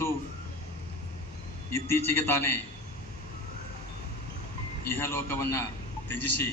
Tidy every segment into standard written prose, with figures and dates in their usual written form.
ಇವತ್ತು ಇತ್ತೀಚೆಗೆ ತಾನೇ ಇಹಲೋಕವನ್ನು ತ್ಯಜಿಸಿ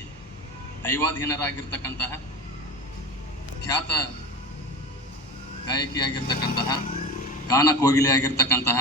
ದೈವಾಧೀನರಾಗಿರ್ತಕ್ಕಂತಹ ಖ್ಯಾತ ಗಾಯಕಿಯಾಗಿರ್ತಕ್ಕಂತಹ ಗಾನ ಕೋಗಿಲೆಯಾಗಿರ್ತಕ್ಕಂತಹ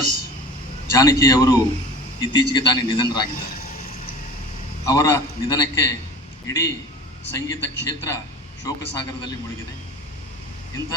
ಎಸ್ ಜಾನಕಿಯವರು ಇತ್ತೀಚೆಗೆ ತಾನೇ ನಿಧನರಾಗಿದ್ದಾರೆ. ಅವರ ನಿಧನಕ್ಕೆ ಇಡೀ ಸಂಗೀತ ಕ್ಷೇತ್ರ ಶೋಕಸಾಗರದಲ್ಲಿ ಮುಳುಗಿದೆ. ಇಂಥ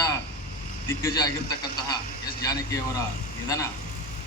ದಿಗ್ಗಜ ಆಗಿರ್ತಕ್ಕಂತಹ ಎಸ್ ಜಾನಕಿಯವರ ನಿಧನ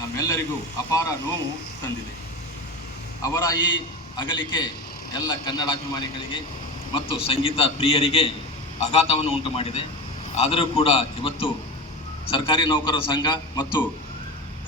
ನಮ್ಮೆಲ್ಲರಿಗೂ ಅಪಾರ ನೋವು ತಂದಿದೆ. ಅವರ ಈ ಅಗಲಿಕೆ ಎಲ್ಲ ಕನ್ನಡಾಭಿಮಾನಿಗಳಿಗೆ ಮತ್ತು ಸಂಗೀತ ಪ್ರಿಯರಿಗೆ ಆಘಾತವನ್ನು ಉಂಟು ಮಾಡಿದೆ. ಆದರೂ ಕೂಡ ಇವತ್ತು ಸರ್ಕಾರಿ ನೌಕರರ ಸಂಘ ಮತ್ತು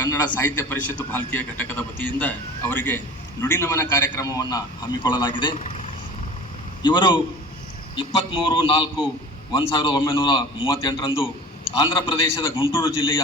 ಕನ್ನಡ ಸಾಹಿತ್ಯ ಪರಿಷತ್ತು ಭಾಲ್ಕಿಯ ಘಟಕದ ವತಿಯಿಂದ ಅವರಿಗೆ ನುಡಿ ನಮನ ಕಾರ್ಯಕ್ರಮವನ್ನು ಹಮ್ಮಿಕೊಳ್ಳಲಾಗಿದೆ. ಇವರು 23/4/1938 ಆಂಧ್ರ ಪ್ರದೇಶದ ಗುಂಟೂರು ಜಿಲ್ಲೆಯ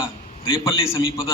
ರೇಪಲ್ಲಿ ಸಮೀಪದ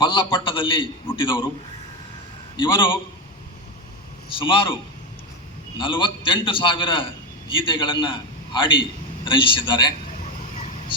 ಪಲ್ಲಪಟ್ಟದಲ್ಲಿ ಹುಟ್ಟಿದವರು. ಇವರು ಸುಮಾರು 48,000 ಗೀತೆಗಳನ್ನು ಹಾಡಿ ರಂಜಿಸಿದ್ದಾರೆ.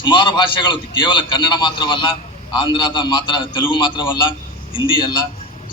ಸುಮಾರು ಭಾಷೆಗಳು, ಕೇವಲ ಕನ್ನಡ ಮಾತ್ರವಲ್ಲ, ಆಂಧ್ರದ ಮಾತ್ರ, ತೆಲುಗು ಮಾತ್ರವಲ್ಲ, ಹಿಂದಿ ಅಲ್ಲ,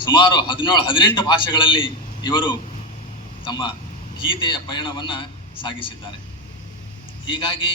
ಸುಮಾರು 17-18 ಭಾಷೆಗಳಲ್ಲಿ ಇವರು ತಮ್ಮ ಗೀತೆಯ ಪಯಣವನ್ನು ಸಾಗಿಸಿದ್ದಾರೆ. ಹೀಗಾಗಿ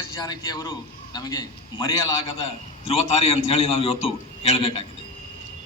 ಎಸ್ ಜಾನಕಿಯವರು ನಮಗೆ ಮರೆಯಲಾಗದ ಧ್ರುವತಾರೆ ಅಂತ ಹೇಳಿ ನಾವು ಇವತ್ತು ಹೇಳಬೇಕಾಗಿದೆ.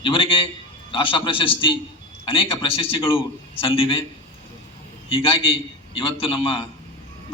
ಇವರಿಗೆ ರಾಷ್ಟ್ರ ಪ್ರಶಸ್ತಿ, ಅನೇಕ ಪ್ರಶಸ್ತಿಗಳು ಸಂದಿವೆ. ಹೀಗಾಗಿ ಇವತ್ತು ನಮ್ಮ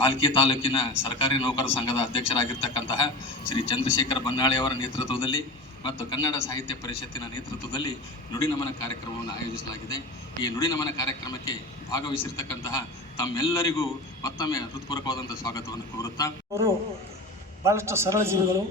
ಭಾಲ್ಕಿ ತಾಲೂಕಿನ ಸರ್ಕಾರಿ ನೌಕರ ಸಂಘದ ಅಧ್ಯಕ್ಷರಾಗಿರ್ತಕ್ಕಂತಹ ಶ್ರೀ ಚಂದ್ರಶೇಖರ ಬನ್ನಾಳಿ ಅವರ ನೇತೃತ್ವದಲ್ಲಿ ಮತ್ತು ಕನ್ನಡ ಸಾಹಿತ್ಯ ಪರಿಷತ್ತಿನ ನೇತೃತ್ವದಲ್ಲಿ ನುಡಿ ನಮನ ಕಾರ್ಯಕ್ರಮವನ್ನು ಆಯೋಜಿಸಲಾಗಿದೆ. ಈ ನುಡಿ ನಮನ ಕಾರ್ಯಕ್ರಮಕ್ಕೆ ಭಾಗವಹಿಸಿರ್ತಕ್ಕಂತಹ ತಮ್ಮೆಲ್ಲರಿಗೂ ಮತ್ತೊಮ್ಮೆ ಹೃತ್ಪೂರ್ವಕವಾದಂಥ ಸ್ವಾಗತವನ್ನು ಕೋರುತ್ತಾ, ಅವರು ಭಾಳಷ್ಟು ಸರಳ ಜೀವಿಗಳು.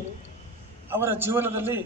ಅವರ ಜೀವನದಲ್ಲಿ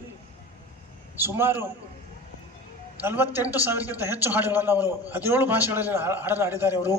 ಸುಮಾರು 48,000ಕ್ಕಿಂತ ಹೆಚ್ಚು ಹಾಡುಗಳನ್ನು ಅವರು 17 ಭಾಷೆಗಳಲ್ಲಿ ಹಾಡನ್ನು ಹಾಡಿದ್ದಾರೆ. ಅವರು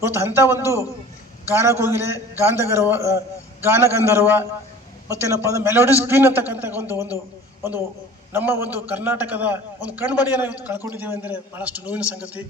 ಇವತ್ತು ಅಂಥ ಒಂದು ಗಾನ ಕೋಗಿಲೆ, ಗಾನಗಂಧರ್ವ ಮತ್ತೇನಪ್ಪ ಅಂದರೆ ಮೆಲೋಡಿಸ್ ಕ್ವೀನ್ ಅಂತಕ್ಕಂಥ ಒಂದು ನಮ್ಮ ಒಂದು ಕರ್ನಾಟಕದ ಒಂದು ಕಣ್ಮಣಿಯನ್ನು ಇವತ್ತು ಕಳ್ಕೊಂಡಿದ್ದೇವೆ ಅಂದರೆ ಭಾಳಷ್ಟು ನೋವಿನ ಸಂಗತಿ.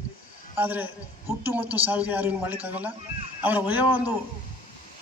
ಆದರೆ ಹುಟ್ಟು ಮತ್ತು ಸಾವಿಗೆ ಯಾರು ಮಾಡಲಿಕ್ಕಾಗಲ್ಲ. ಅವರ ವಯವ ಒಂದು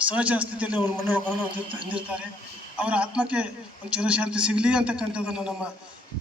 ಸಹಜ ಸ್ಥಿತಿಯಲ್ಲಿ ಅವರು ಮಣ್ಣು ಹೊಂದಿರ್ತಾರೆ. ಅವರ ಆತ್ಮಕ್ಕೆ ಒಂದು ಚಿರಶಾಂತಿ ಸಿಗಲಿ ಅಂತಕ್ಕಂಥದ್ದನ್ನು ನಮ್ಮ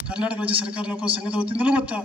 ಕರ್ನಾಟಕ ರಾಜ್ಯ ಸರ್ಕಾರ ನೌಕರರ ಸಂಘದ ವತಿಯಿಂದಲೂ ಮತ್ತು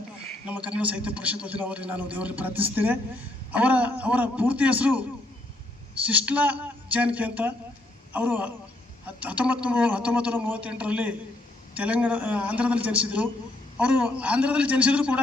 ನಮ್ಮ ಕನ್ನಡ ಸಾಹಿತ್ಯ ಪರಿಷತ್ ವತಿಯಿಂದ ಅವರಿಗೆ ನಾನು ದೇವರಲ್ಲಿ ಪ್ರಾರ್ಥಿಸ್ತೇನೆ. ಅವರ ಪೂರ್ತಿ ಹೆಸರು ಸಿಸ್ಲಾ ಜಾನಕಿ ಅಂತ. ಅವರು 1938ರಲ್ಲಿ ಆಂಧ್ರದಲ್ಲಿ ಜನಿಸಿದರು. ಅವರು ಆಂಧ್ರದಲ್ಲಿ ಜನಿಸಿದ್ರು ಕೂಡ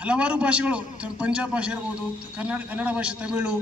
ಹಲವಾರು ಭಾಷೆಗಳು, ಪಂಜಾಬ್ ಭಾಷೆ ಇರ್ಬೋದು, ಕನ್ನಡ ಭಾಷೆ, ತಮಿಳು,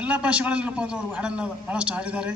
ಎಲ್ಲ ಭಾಷೆಗಳಲ್ಲಪ್ಪ ಅಂದ್ರೆ ಅವರು ಹಾಡನ್ನು ಭಾಳಷ್ಟು ಹಾಡಿದ್ದಾರೆ.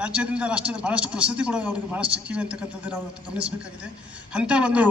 ರಾಜ್ಯದಿಂದ ರಾಷ್ಟ್ರದ ಭಾಳಷ್ಟು ಪ್ರಸಿದ್ಧಿ ಕೂಡ ಅವರಿಗೆ ಭಾಳಷ್ಟು ಸಿಕ್ಕಿವೆ ಅಂತಕ್ಕಂಥದ್ದು ನಾವು ಇವತ್ತು ಗಮನಿಸಬೇಕಾಗಿದೆ. ಅಂಥ ಒಂದು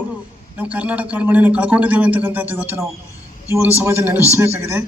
ನಮ್ಮ ಕರ್ನಾಟಕ ಕಣ್ಮಣಿಯನ್ನು ಕಳ್ಕೊಂಡಿದ್ದೇವೆ ಅಂತಕ್ಕಂಥದ್ದು ಇವತ್ತು ನಾವು ಈ ಒಂದು ಸಮಯದಲ್ಲಿ ನೆನಪಿಸಬೇಕಾಗಿದೆ.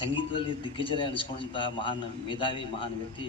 ಸಂಗೀತದಲ್ಲಿ ದಿಗ್ಗಜರೇ ಅನಿಸ್ಕೊಂಡಂತಹ ಮೇಧಾವಿ ಮಹಾನ್ ವ್ಯಕ್ತಿ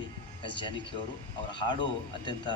ಎಸ್ ಜಾನಕಿಯವರು. ಅವರ ಹಾಡು ಅತ್ಯಂತ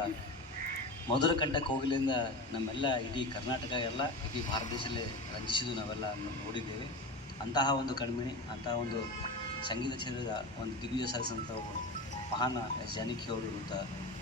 ಮಧುರ ಕಂಠ ಕೋಗಿಲೆಯಿಂದ ನಮ್ಮೆಲ್ಲ ಇಡೀ ಕರ್ನಾಟಕ ಎಲ್ಲ ಇಡೀ ಭಾರತ ದೇಶದಲ್ಲಿ ರಂಜಿಸಿದ್ದು ನಾವೆಲ್ಲ ನೋಡಿದ್ದೇವೆ. ಅಂತಹ ಒಂದು ಕಣ್ಮಣಿ, ಅಂತಹ ಒಂದು ಸಂಗೀತ ಕ್ಷೇತ್ರದ ಒಂದು ದಿಗ್ವಿಜಯ ಸಾಧಿಸಿದಂಥ ಒಬ್ಬರು ಮಹಾನ್ ಎಸ್ ಜಾನಕಿಯವರು ಇವತ್ತು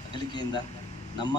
ಅಗಲಿಕೆಯಿಂದ ನಮ್ಮ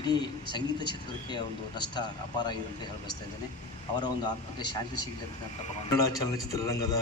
ಇಡೀ ಸಂಗೀತ ಕ್ಷೇತ್ರಕ್ಕೆ ಒಂದು ನಷ್ಟ ಅಪಾರ ಆಗಿದೆ ಅಂತ ಹೇಳಿ ಬಯಸ್ತಾ ಇದ್ದೇನೆ. ಅವರ ಒಂದು ಆತ್ಮಕ್ಕೆ ಶಾಂತಿ ಸಿಗಲಿ ಅಂತಕ್ಕಂಥ ಕನ್ನಡ ಚಲನಚಿತ್ರರಂಗದ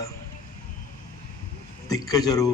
ದಿಗ್ಗಜರು,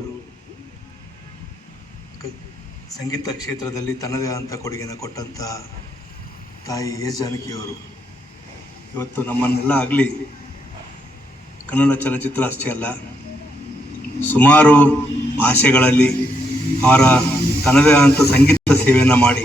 ಸಂಗೀತ ಕ್ಷೇತ್ರದಲ್ಲಿ ತನ್ನದೇ ಆದಂಥ ಕೊಡುಗೆಯನ್ನು ಕೊಟ್ಟಂಥ ತಾಯಿ ಎಸ್ ಜಾನಕಿಯವರು ಇವತ್ತು ನಮ್ಮನ್ನೆಲ್ಲ ಆಗಲಿ ಕನ್ನಡ ಚಲನಚಿತ್ರ ಅಷ್ಟೇ ಅಲ್ಲ, ಸುಮಾರು ಭಾಷೆಗಳಲ್ಲಿ ಅವರ ತನ್ನದೇ ಆದಂಥ ಸಂಗೀತ ಸೇವೆಯನ್ನು ಮಾಡಿ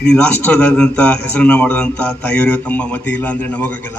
ಇಡೀ ರಾಷ್ಟ್ರದಾದ್ಯಂತ ಹೆಸರನ್ನು ಮಾಡಿದಂಥ ತಾಯಿಯವರು ತಮ್ಮ ಮಧ್ಯೆ ಇಲ್ಲ ಅಂದರೆ ನಮಗಾಗಲ್ಲ.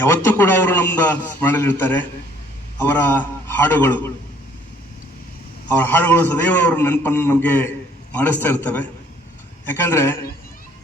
ಯಾವತ್ತೂ ಕೂಡ ಅವರು ನಮ್ಮದು ಸ್ಮರಣೆಯಲ್ಲಿರ್ತಾರೆ. ಅವರ ಹಾಡುಗಳು ಸದೈವ ಅವರ ನೆನಪನ್ನು ನಮಗೆ ಮಾಡಿಸ್ತಾ ಇರ್ತವೆ. ಯಾಕಂದರೆ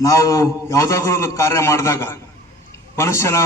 ನಾವು ಯಾವುದಾದ್ರೂ ಒಂದು ಕಾರ್ಯ ಮಾಡಿದಾಗ ಮನುಷ್ಯನ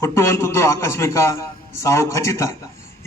ಹುಟ್ಟುವಂಥದ್ದು ಆಕಸ್ಮಿಕ, ಸಾವು ಖಚಿತ.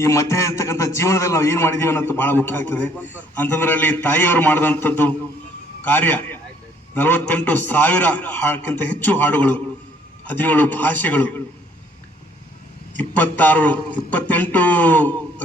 ಈ ಮಧ್ಯೆ ಇರ್ತಕ್ಕಂಥ ಜೀವನದಲ್ಲಿ ನಾವು ಏನು ಮಾಡಿದ್ದೀವಿ ಅನ್ನೋದು ಬಹಳ ಮುಖ್ಯ ಆಗ್ತದೆ. ಅಂತಂದ್ರಲ್ಲಿ ತಾಯಿಯವರು ಮಾಡಿದಂಥದ್ದು ಕಾರ್ಯ 48,000ಕ್ಕಿಂತ ಹೆಚ್ಚು ಹಾಡುಗಳು, 17 ಭಾಷೆಗಳು, 28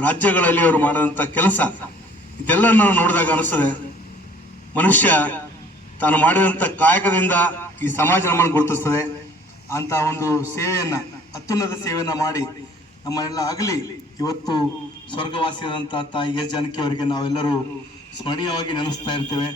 ರಾಜ್ಯಗಳಲ್ಲಿ ಅವರು ಮಾಡಿದಂಥ ಕೆಲಸ, ಇದೆಲ್ಲ ನಾವು ನೋಡಿದಾಗ ಅನಿಸ್ತದೆ ಮನುಷ್ಯ ತಾನು ಮಾಡಿದಂಥ ಕಾಯಕದಿಂದ ಈ ಸಮಾಜ ನಮ್ಮನ್ನು ಗುರುತಿಸ್ತದೆ ಅಂತ ಒಂದು ಸೇವೆಯನ್ನು, ಅತ್ಯುನ್ನತ ಸೇವೆಯನ್ನು ಮಾಡಿ ನಮ್ಮನ್ನೆಲ್ಲ ಆಗಲಿ ಇವತ್ತು ಸ್ವರ್ಗವಾಸಿಯಾದಂಥ ತಾಯಿ ಎಸ್ ಜಾನಕಿ ಅವರಿಗೆ ನಾವೆಲ್ಲರೂ ಸ್ಮರಣೀಯವಾಗಿ ನೆನೆಸ್ತಾ ಇರ್ತೇವೆ.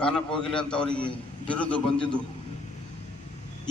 ಗಾನಕೋಗಿಲೆ ಅಂತ ಅವರಿಗೆ ಬಿರುದು ಬಂದಿದ್ದು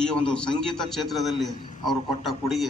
ಈ ಒಂದು ಸಂಗೀತ ಕ್ಷೇತ್ರದಲ್ಲಿ ಅವರು ಕೊಟ್ಟ ಕೊಡುಗೆ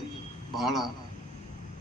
ಬಹಳ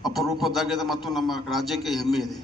ಅಪರೂಪದ್ದಾಗಿದೆ ಮತ್ತು ನಮ್ಮ ರಾಜ್ಯಕ್ಕೆ ಹೆಮ್ಮೆ ಇದೆ.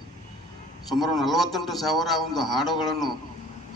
ಸುಮಾರು 48,000 ಒಂದು ಹಾಡುಗಳನ್ನು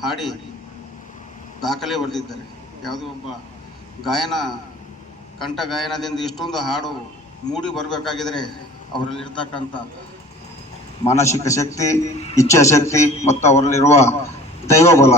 ಹಾಡಿ ದಾಖಲೆ ಬರೆದಿದ್ದಾರೆ. ಯಾವುದೋ ಒಬ್ಬ ಕಂಠ ಗಾಯನದಿಂದ ಇಷ್ಟೊಂದು ಹಾಡು ಮೂಡಿ ಬರಬೇಕಾಗಿದ್ರೆ ಅವರಲ್ಲಿರ್ತಕ್ಕಂಥ ಮಾನಸಿಕ ಶಕ್ತಿ, ಇಚ್ಛಾಶಕ್ತಿ ಮತ್ತು ಅವರಲ್ಲಿರುವ ದೈವಬಲ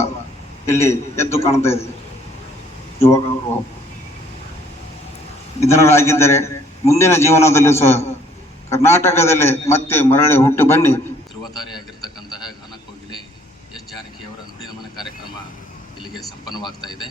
ಇಲ್ಲಿ ಎದ್ದು ಕಾಣ್ತಾ ಇದೆ. ಇವಾಗ ಅವರು ನಿಧನರಾಗಿದ್ದರೆ ಮುಂದಿನ ಜೀವನದಲ್ಲಿ ಕರ್ನಾಟಕದಲ್ಲೇ ಮತ್ತೆ ಮರಳಿ ಹುಟ್ಟು ಬನ್ನಿ. ಧ್ರುವತಾರೆಯಾಗಿರ್ತಕ್ಕಂತಹ ಗಾನಕೋಗಿಲೆ ಎಸ್ ಜಾನಕಿಯವರ ನುಡಿ ನಮನ ಕಾರ್ಯಕ್ರಮ ಇಲ್ಲಿಗೆ ಸಂಪನ್ನವಾಗ್ತಾ ಇದೆ.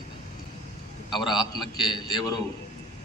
ಅವರ ಆತ್ಮಕ್ಕೆ ದೇವರು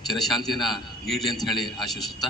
ಚಿರಶಾಂತಿಯನ್ನು ನೀಡಲಿ ಅಂತ ಹೇಳಿ ಆಶಿಸುತ್ತಾ